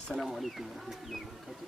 السلام عليكم ورحمة الله وبركاته.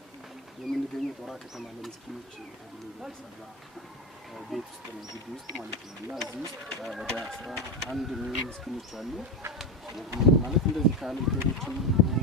يوم نجينا طراقة كمان على مسكينش بيت استنا جد يست مالكنا لا زيست وده أسرع عند مين مسكينش على مالك إذا ذكر الكريتشي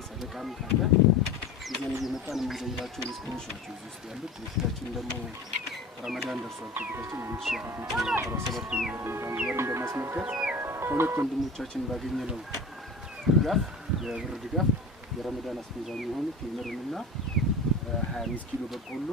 سلك عم كذا إذا نجي مثلا من زيارات مسكينش على زيست يعني بتحتاجين دمو رمضان درسوا بتحتاجين من الشيء ترى سبب من رمضان ورم دماس مركز كلك كندم تحتاجين باقيين لهم دقاف يبرد دقاف የረመዳን አስፈላጊ የሆኑ ቴምርና 25 ኪሎ በቆሎ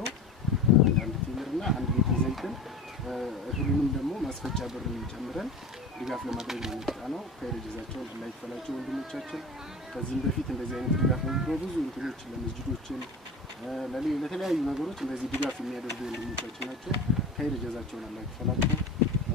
አንድ ቴምርና አንድ ሊትር ዘይትን ሁሉንም ደግሞ ማስፈጫ ብርን ጨምረን ድጋፍ ለማድረግ ነው ከረጅዛቸው ላይ ፈላቸው ወንድሞቻችን ከዚህም በፊት እንደዚህ አይነት ድጋፍ በብዙ እንትኖች ለመስጂዶችን ለተለያዩ ነገሮች እንደዚህ ድጋፍ የሚያደርጉ ወንድሞቻችን ናቸው ከረጅዛቸው ላይ ፈላቸው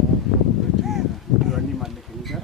ወንድሞቻችን ማለከኝ ጋር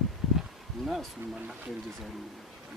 እና እሱም ማለከ ከረጅዛው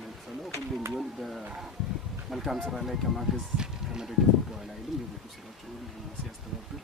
ለፈለው ሁሉም ቢሆን በመልካም ስራ ላይ ከማገዝ ከመደገፍ ጋር ላይ የቤቱ ስራችን ሲያስተባብር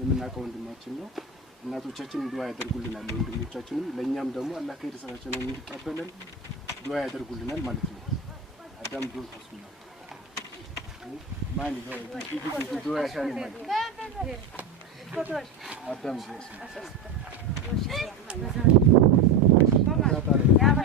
የምናውቀው ወንድማችን ነው እናቶቻችን ዱዓ ያደርጉልናል ወንድሞቻችንም ለኛም ደግሞ አላህ ከይር ስራችንን እንዲቀበለን ዱዓ ያደርጉልናል ማለት ነው አዳም ዱዓ ተስሚያ ማን ይሄ ዱዓ ያሻል ማለት አዳም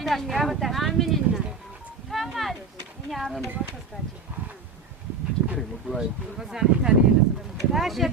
يا بتاع آمننا كمال يا بتاع شكرا والدواء وزاني تاني لا شيء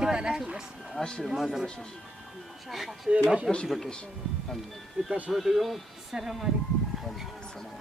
عشر ما درش لا أشي بكش السلام عليكم السلام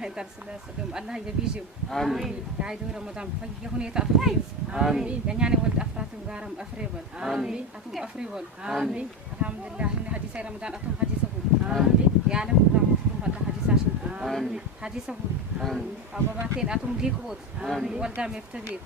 هاي ترسل سلام الله يبيجي آمين يعيدوا رمضان فيهون يتأفرين آمين يعني ولد أفراد وقارم أفريبل آمين أتوم أفريبل آمين الحمد لله إن هذه سير رمضان أتوم هذه سهول آمين يعلم رحمتكم الله هذه ساشم آمين هذه سهول آمين أبو باتين أتوم ديكوت آمين والدام يفتدي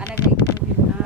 على جاي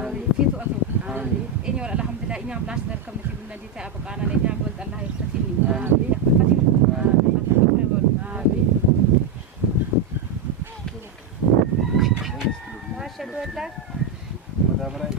آمين في تؤتو آمين إني ولا الحمد لله إني أبلاش دركم نكيب النادي تأبقى أنا لإني أقول الله يفتديني آمين يفتديني آمين أفريبل آمين شكرا مدابرة